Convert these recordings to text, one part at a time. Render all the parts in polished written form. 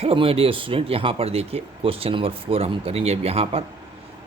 Hello my dear student, यहाँ पर देखिए क्वेश्चन नंबर 4 हम करेंगे। अब यहाँ पर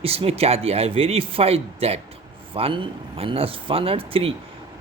इसमें क्या दिया है, वेरीफाई दैट 1 - 1 और 3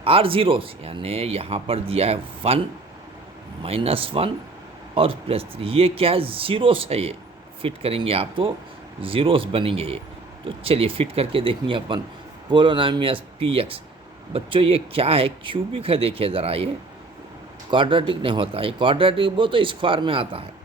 आर जीरोस, यानी यहाँ पर दिया है 1 - 1 और +3। ये क्या है, जीरोस है। ये फिट करेंगे आप तो जीरोस बनेंगे ये। तो चलिए फिट करके देखेंगे अपन। पोलोनामियस px, बच्चों ये क्या है, क्यूबिक है। देखिए ज़रा, ये क्वाड्रेटिक नहीं होता है। क्वाड्रेटिक वो तो स्क्वायर में आता है।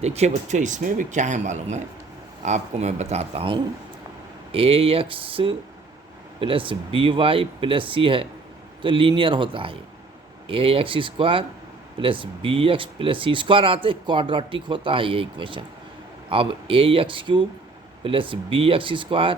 देखिए बच्चों, इसमें भी क्या है मालूम है आपको, मैं बताता हूँ। ax + by + c है तो लीनियर होता है। ax² + bx + c² आते क्वाड्रेटिक होता है ये इक्वेशन। अब ax³ + bx²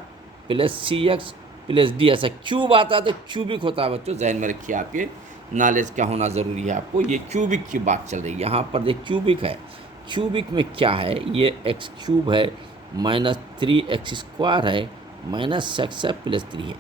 + cx + d, ऐसा क्यूब आता है तो क्यूबिक होता है। बच्चों जहन में रखिए, आपके नॉलेज क्या होना ज़रूरी है आपको। ये क्यूबिक की बात चल रही है यहाँ पर। देख क्यूबिक है। क्यूबिक में क्या है, ये x³ है -3x² है -x है +3 है,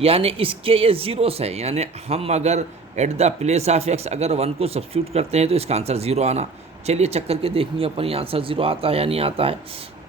यानी इसके ये जीरोस है। यानी हम अगर eight the place of x अगर 1 को सब्स्टिट्यूट करते हैं तो इसका आंसर 0 आना। चलिए चेक करके देखेंगे अपन, ये आंसर 0 आता है या नहीं आता है।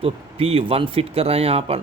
तो P1 फिट कर रहे हैं यहाँ पर,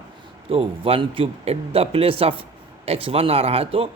तो 1³ at the place of x 1 आ रहा है, तो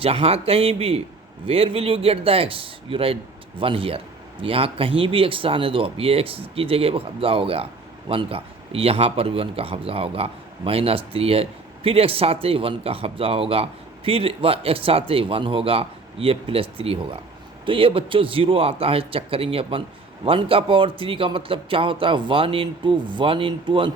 जहाँ कहीं भी where will you get the x, you write 1 here. यहाँ कहीं भी x आने दो। अब ये x की जगह पर कब्जा हो गया 1 का, यहाँ पर भी 1 का कब्जा होगा। -3 है, फिर x आते ही 1 का कब्जा होगा, फिर x आते ही 1 होगा, ये +3 होगा। तो ये बच्चों 0 आता है। चेक करेंगे अपन। 1 का पावर 3 का मतलब क्या होता है, 1 × 1 × 1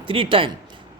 3 टाइम।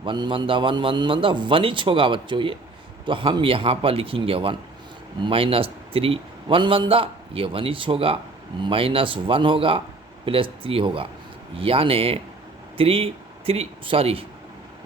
1 1 1 1 1 1 होगा बच्चों ये। तो हम यहाँ पर लिखेंगे 1 -3 1 1 ये 1 होगा, -1 होगा +3 होगा, यानी 3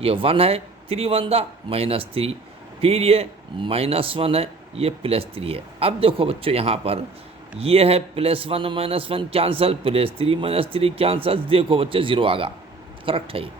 ये 1 है, 3 1 -3, फिर ये -1 है, ये +3 है। अब देखो बच्चों यहाँ पर ये है +1 -1 कैंसल, +3 -3 कैंसल। देखो बच्चे 0 आगा, करेक्ट है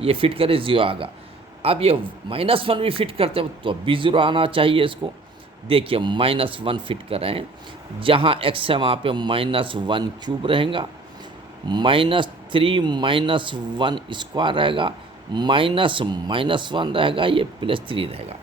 ये फिट करे 0 आगा। अब ये -1 भी फिट करते हैं तो भी 0 आना चाहिए इसको। देखिए -1 फिट कर रहे हैं, जहाँ x है वहाँ पे -1³ रहेगा, -3 -1² रहेगा, -1 रहेगा, ये +3 रहेगा।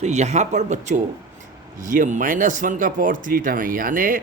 तो यहाँ पर बच्चों ये -1 का पावर 3 टाइम है, यानी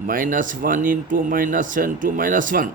-1 × -1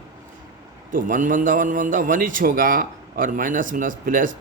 तो 1 1 1 होगा, और माइनस प्लस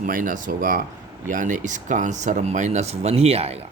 माइनस होगा, यानी इसका आंसर -1 ही आएगा।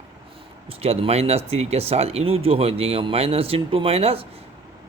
उसके बाद -3 के साथ इनू जो हो जाएंगे, माइनस इंटू माइनस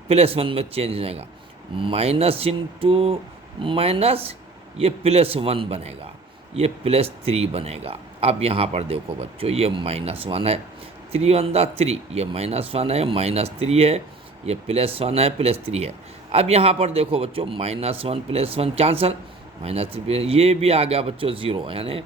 +1 में चेंज हो जाएगा, माइनस इंटू माइनस ये +1 बनेगा, ये +3 बनेगा। अब यहाँ पर देखो बच्चों, ये -1 है, 3 1 3, ये -1 है, -3 है, ये +1 है, +3 है। अब यहाँ पर देखो बच्चों, -1 +1 कैंसल, -3, ये भी आ गया बच्चों 0, यानी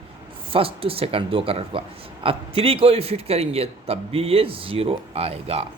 फर्स्ट सेकंड 2 करेक्ट हुआ। अब 3 को भी फिट करेंगे तब भी ये 0 आएगा।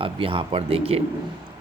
अब यहाँ पर देखिए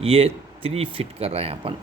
ये 3 फिट कर रहे हैं अपन,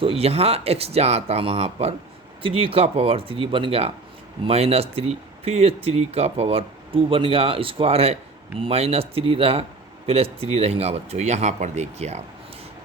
तो यहाँ x जहाँ आता वहाँ पर 3 का पावर 3 बन गया, -3, फिर ये 3 का पावर 2 बन गया, स्क्वायर है, -3 रहा, +3 रहेगा बच्चों। यहाँ पर देखिए आप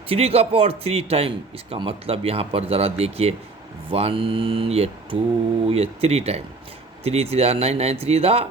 3 का पावर 3 टाइम, इसका मतलब यहाँ पर ज़रा देखिए 1, ये 2, ये 3 टाइम, 3 3 9 9 3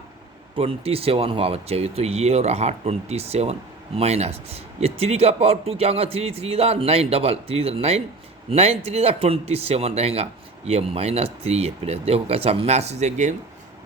27 हुआ बच्चे। तो ये रहा 27 माइनस ये 3 का पावर 2 क्या होगा, 3 3 9 डबल 3 9 9 3 27 रहेगा, ये -3 ये प्लस। देखो कैसा math is a game,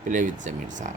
play with Zameer साहब।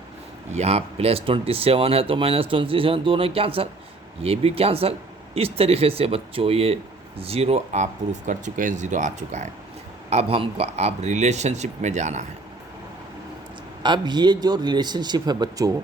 यहाँ +27 है तो -27 दोनों कैंसल, ये भी कैंसल। इस तरीके से बच्चों ये 0 आप प्रूफ कर चुके हैं, 0 आ चुका है। अब हमको अब रिलेशनशिप में जाना है। अब ये जो रिलेशनशिप है बच्चों,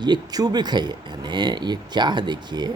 ये क्यूबिक है, यानी ये क्या है देखिए,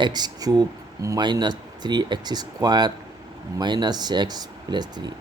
x³ -3x² -x +3,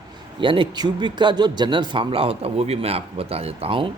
यानी क्यूबिक का जो जनरल फार्मूला होता है वो भी मैं आपको बता देता हूँ।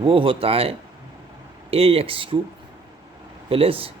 वो होता है ax³ +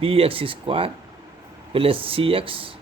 bx² + cx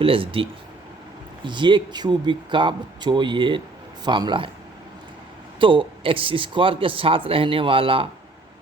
+ d। ये क्यूबिक का बच्चों ये फार्मूला है। तो x² के साथ रहने वाला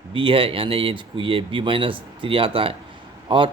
b है, यानी ये b -3 आता है, और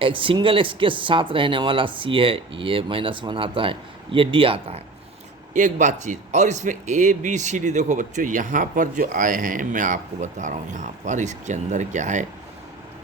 एक सिंगल एक्स के साथ रहने वाला सी है, ये -1 आता है, ये डी आता है। एक बात चीज़ और इसमें ए बी सी डी, देखो बच्चों यहाँ पर जो आए हैं मैं आपको बता रहा हूँ, यहाँ पर इसके अंदर क्या है,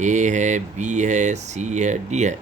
ए है, बी है, सी है, डी है।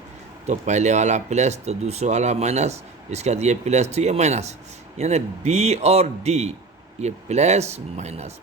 तो पहले वाला प्लस तो दूसरे वाला माइनस, इसके बाद ये प्लस तो ये माइनस, यानी बी और डी ये प्लस माइनस,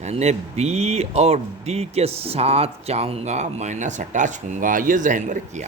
यानी बी और डी के साथ चाहूँगा माइनस अटैच होऊंगा, ये जहन में रखिए।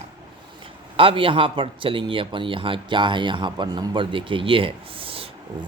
अब यहाँ पर चलेंगे अपन, यहाँ क्या है, यहाँ पर नंबर देखिए, ये है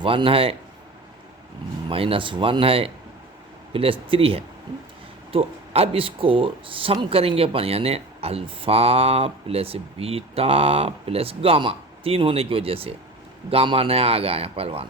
1 है, -1 है, +3 है। तो अब इसको सम करेंगे अपन, यानी alpha plus beta plus gamma, 3 होने की वजह से गामा नया आ गया है पहलवान।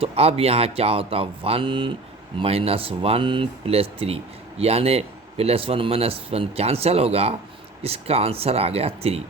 तो अब यहाँ क्या होता, 1 -1 +3, यानी +1 -1 कैंसिल होगा, इसका आंसर आ गया 3।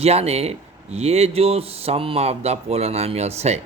यानी ये जो सम ऑफ द पोलिनोमियल्स है,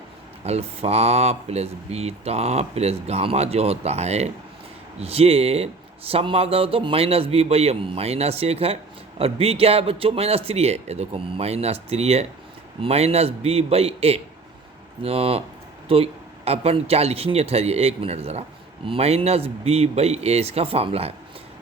alpha plus beta plus gamma जो होता है, ये सम ऑफ द तो -b/a -1 है, और b क्या है बच्चों, -3 है। ये देखो -3 है, -b/a। तो अपन क्या लिखेंगे, ठहरिए 1 मिनट ज़रा, -b/a इसका फार्मूला है।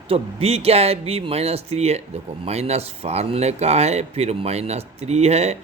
तो b क्या है, b -3 है, देखो माइनस फार्मूले का है, फिर -3 है,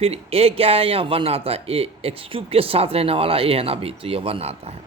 फिर a क्या है, यहाँ 1 आता है, a x³ के साथ रहने वाला a है ना भी, तो ये 1 आता है।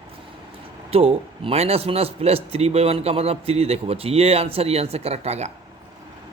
तो -1 प्लस 3/1 का मतलब 3। देखो बच्चों ये आंसर करेक्ट आ गया।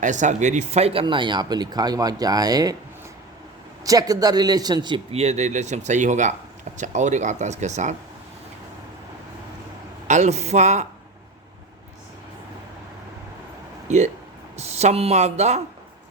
ऐसा वेरीफाई करना है, यहाँ पे लिखा हुआ क्या है, चेक द रिलेशनशिप, ये रिलेशन सही होगा। अच्छा, और एक आता है इसके साथ, अल्फ़ा ये सम ऑफ द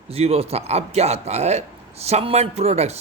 जीरो था, अब क्या आता है, सम एंड प्रोडक्ट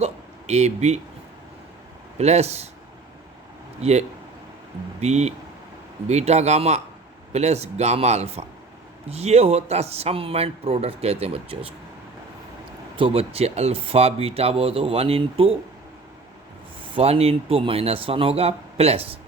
तो ए बी प्लस ये beta gamma plus gamma alpha, ये होता सम एंड प्रोडक्ट कहते हैं बच्चों उसको। तो बच्चे अल्फ़ा बीटा वो तो 1 × -1 होगा, प्लस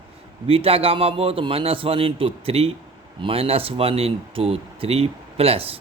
बीटा गामा वो तो -1 × 3 -1 × 3 प्लस,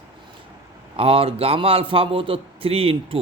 और गामा अल्फ़ा वो तो 3 ×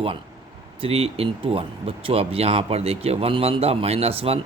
1 बच्चों। अब यहाँ पर देखिए 1 1 दा -1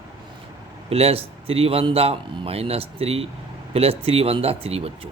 प्लस 3 1 दा -3 प्लस 3 1 दा 3 बच्चों।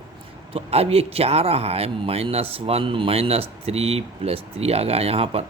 तो अब ये क्या आ रहा है, -1 -3 प्लस 3 आ गया यहाँ पर।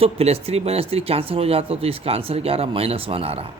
तो +3 -3 कैंसिल हो जाता, तो इसका आंसर क्या आ रहा, -1 आ रहा।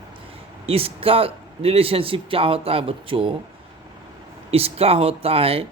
इसका रिलेशनशिप क्या होता है बच्चों, इसका होता है,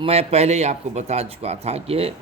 मैं पहले ही आपको बता चुका था कि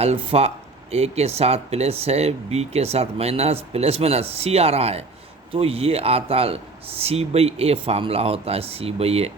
अल्फ़ा ए के साथ प्लस है, बी के साथ माइनस, प्लस माइनस सी आ रहा है, तो ये आता C/A फार्मूला होता है, C/A।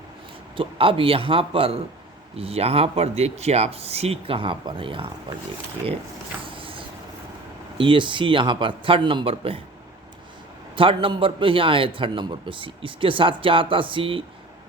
तो अब यहाँ पर देखिए आप, C कहाँ पर है, यहाँ पर देखिए ये C यहाँ पर 3rd नंबर पे है, 3rd नंबर पे यहाँ है, 3rd नंबर पे C। इसके साथ क्या आता, C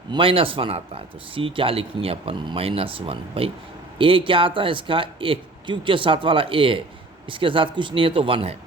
-1 आता है, तो C क्या लिखेंगे अपन, -1 भाई। A क्या आता है इसका, क्योंकि के साथ वाला A है, इसके साथ कुछ नहीं है तो 1 है।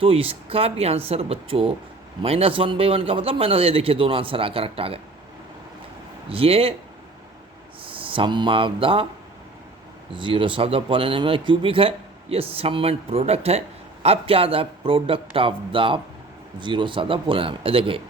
तो इसका भी आंसर बच्चों -1/1 का मतलब -a, देखिए दोनों आंसर करेक्ट आ गए। ये sum of the zeros of the polynomial cubic है, ये सम एंड प्रोडक्ट है। अब क्या आता है, product of the zeros of the polynomial, देखिए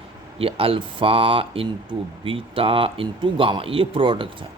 ये alpha into beta into gamma, ये प्रोडक्ट है।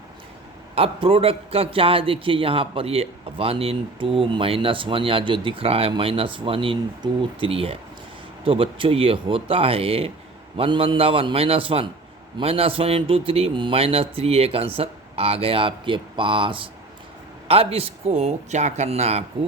अब प्रोडक्ट का क्या है, देखिए यहाँ पर ये 1 × -1, या जो दिख रहा है -1 × 3 है। तो बच्चों ये होता है 1 1 दा 1 -1 -1 × 3 -3, एक आंसर आ गया आपके पास। अब इसको क्या करना है आपको,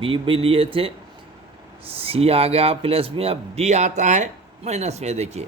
बी भी लिए थे, सी आ गया प्लस में, अब डी आता है माइनस में, देखिए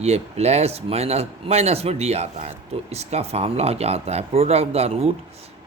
ये प्लस माइनस में डी आता है। तो इसका फार्मूला क्या आता है, product of the root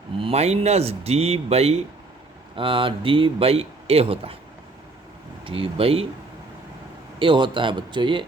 -d/a होता है, d/a होता है बच्चों ये।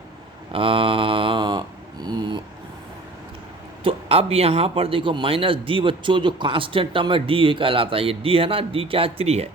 तो अब यहाँ पर देखो -d बच्चों, जो कांस्टेंट टर्म है d कहलाता है, ये d है ना, d क्या है, 3 है,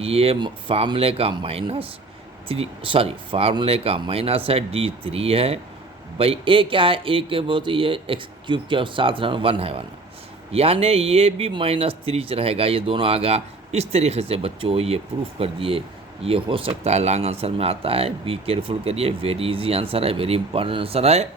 ये फार्मूले का फार्मूले का माइनस है, d3 है भाई। a क्या है, a के बहुत ये x³ के साथ 1 है 1। यानी ये भी -3 रहेगा, ये दोनों आगा। इस तरीके से बच्चों ये प्रूफ कर दिए। ये हो सकता है लॉन्ग आंसर में आता है, बी केयरफुल करिए, वेरी इजी आंसर है, वेरी इंपॉर्टेंट आंसर है।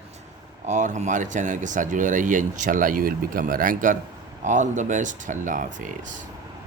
और हमारे चैनल के साथ जुड़े रहिए, इंशाल्लाह you will become a ranker. All the best, अल्लाह हाफिज़।